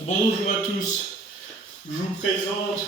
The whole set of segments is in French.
Bonjour à tous, je vous présente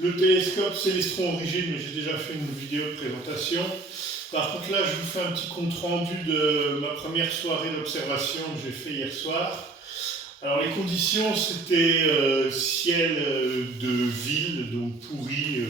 le télescope Célestron Origine, mais j'ai déjà fait une vidéo de présentation. Par contre là, je vous fais un petit compte rendu de ma première soirée d'observation que j'ai fait hier soir. Alors les conditions, c'était ciel de ville, donc pourri,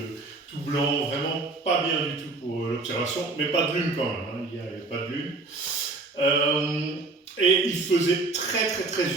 tout blanc, vraiment pas bien du tout pour l'observation, mais pas de lune quand même, hein, il n'y a pas de lune. Et il faisait très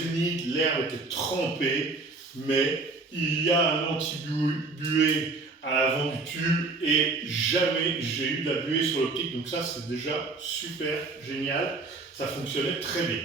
humide, l'air était trempé, mais il y a un anti-buée à l'avant du tube et jamais j'ai eu de la buée sur l'optique, donc ça c'est déjà super génial, ça fonctionnait très bien.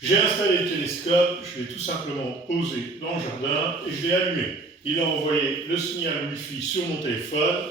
J'ai installé le télescope, je l'ai tout simplement posé dans le jardin et je l'ai allumé. Il a envoyé le signal Wi-Fi sur mon téléphone,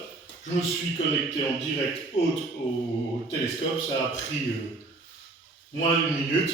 je me suis connecté en direct au télescope, ça a pris moins d'une minute,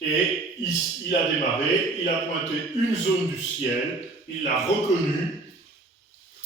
et il a démarré, il a pointé une zone du ciel, il l'a reconnue,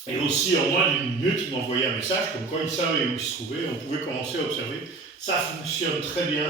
et aussi en moins d'une minute, il m'a envoyé un message comme quoi il savait où il se trouvait, on pouvait commencer à observer. Ça fonctionne très bien,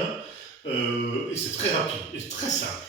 et c'est très rapide, et c'est très simple.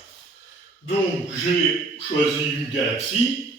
Donc j'ai choisi une galaxie,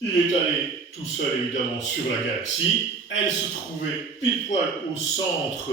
il est allé tout seul évidemment sur la galaxie, elle se trouvait pile poil au centre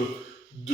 de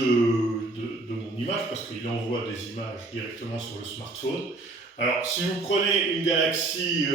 mon image, parce qu'il envoie des images directement sur le smartphone. Alors, si vous prenez une galaxie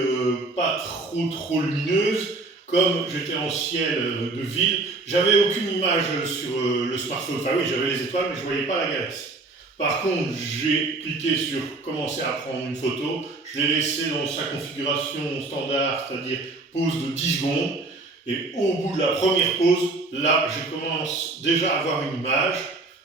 pas trop lumineuse, comme j'étais en ciel de ville, j'avais aucune image sur le smartphone. Enfin oui, j'avais les étoiles, mais je ne voyais pas la galaxie. Par contre, j'ai cliqué sur commencer à prendre une photo, je l'ai laissé dans sa configuration standard, c'est-à-dire pause de 10 secondes. Et au bout de la première pause, là, je commence déjà à avoir une image.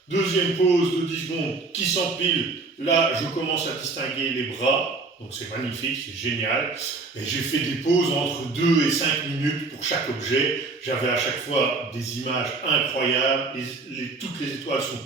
Deuxième pause de 10 secondes qui s'empile. Là, je commence à distinguer les bras. Donc c'est magnifique, c'est génial. Et j'ai fait des pauses entre 2 et 5 minutes pour chaque objet. J'avais à chaque fois des images incroyables. Toutes les étoiles sont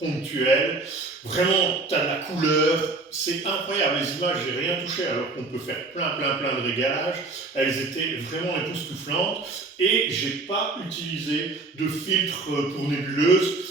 ponctuelles. Vraiment, tu as de la couleur. C'est incroyable. Les images, j'ai rien touché alors qu'on peut faire plein de régalages. Elles étaient vraiment époustouflantes. Et j'ai pas utilisé de filtre pour nébuleuse.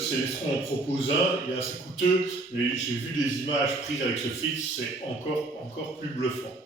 Célestron en propose un, il est assez coûteux, mais j'ai vu des images prises avec ce filtre, c'est encore plus bluffant.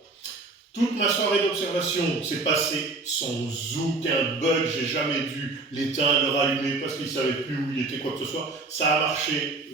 Toute ma soirée d'observation s'est passée sans aucun bug, j'ai jamais dû l'éteindre, le rallumer parce qu'il ne savait plus où il était, quoi que ce soit. Ça a marché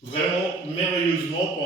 vraiment merveilleusement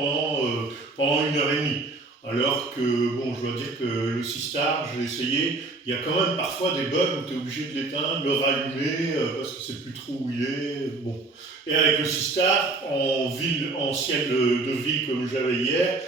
pendant 1h30. Alors que, bon, je dois dire que le Sistar, je l'ai essayé, il y a quand même parfois des bugs où tu es obligé de l'éteindre, le rallumer, parce que c'est plus trop où il est. Bon. Et avec le Sistar, en ciel de ville comme j'avais hier,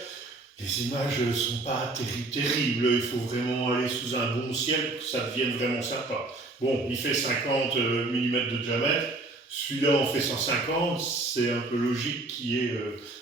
les images ne sont pas terribles. Il faut vraiment aller sous un bon ciel pour que ça devienne vraiment sympa. Bon, il fait 50 mm de diamètre, celui-là en fait 150, c'est un peu logique qu'il y ait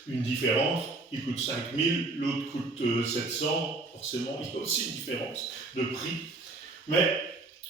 une différence. Il coûte 5000, l'autre coûte 700, forcément il y a aussi une différence de prix. Mais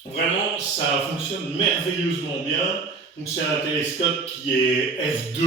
vraiment, ça fonctionne merveilleusement bien. Donc c'est un télescope qui est f2,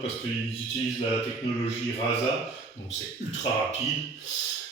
parce qu'ils utilisent la technologie RASA, donc c'est ultra rapide.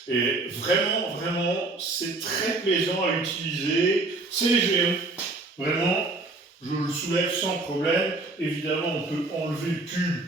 Et vraiment, c'est très plaisant à utiliser. C'est léger, vraiment, je le soulève sans problème. Évidemment, on peut enlever le tube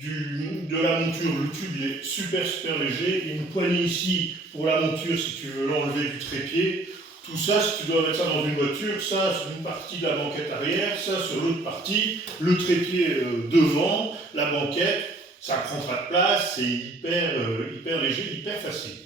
de la monture. Le tube il est super léger. Il y a une poignée ici pour la monture si tu veux l'enlever du trépied. Tout ça, si tu dois mettre ça dans une voiture, ça sur une partie de la banquette arrière, ça sur l'autre partie, le trépied devant, la banquette, ça prend pas de place, c'est hyper léger, hyper facile.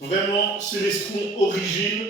Vraiment, Célestron Origine,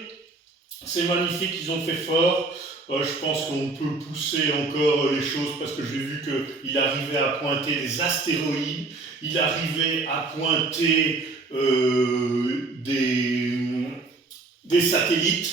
c'est magnifique, ils ont fait fort. Je pense qu'on peut pousser encore les choses parce que j'ai vu qu'il arrivait à pointer des astéroïdes, il arrivait à pointer des satellites.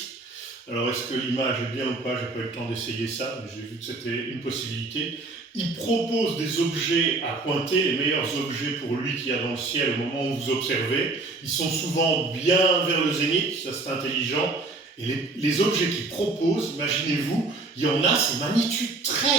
Alors est-ce que l'image est bien ou pas? J'ai pas eu le temps d'essayer ça, mais j'ai vu que c'était une possibilité. Il propose des objets à pointer, les meilleurs objets pour lui qu'il y a dans le ciel au moment où vous observez. Ils sont souvent bien vers le zénith, ça c'est intelligent. Et les objets qu'il propose, imaginez-vous, il y en a, c'est magnitude 13.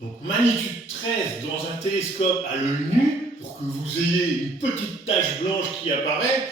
Donc magnitude 13 dans un télescope à l'œil nu, pour que vous ayez une petite tache blanche qui apparaît,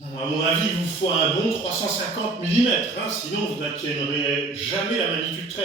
bon, à mon avis, il vous faut un bon 350 mm, sinon vous n'atteindrez jamais la magnitude 13.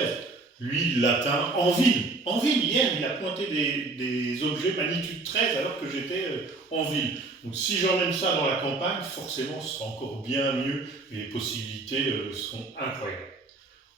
lui, il l'atteint en ville. En ville, hier, il a pointé des objets magnitude 13 alors que j'étais en ville. Donc si j'emmène ça dans la campagne, forcément, ce sera encore bien mieux et les possibilités seront incroyables.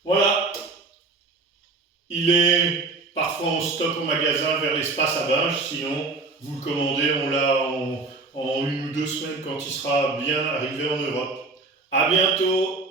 Voilà, il est parfois en stock au magasin vers l'espace à Binge, sinon vous le commandez, on l'a en 1 ou 2 semaines quand il sera bien arrivé en Europe. À bientôt,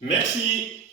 merci.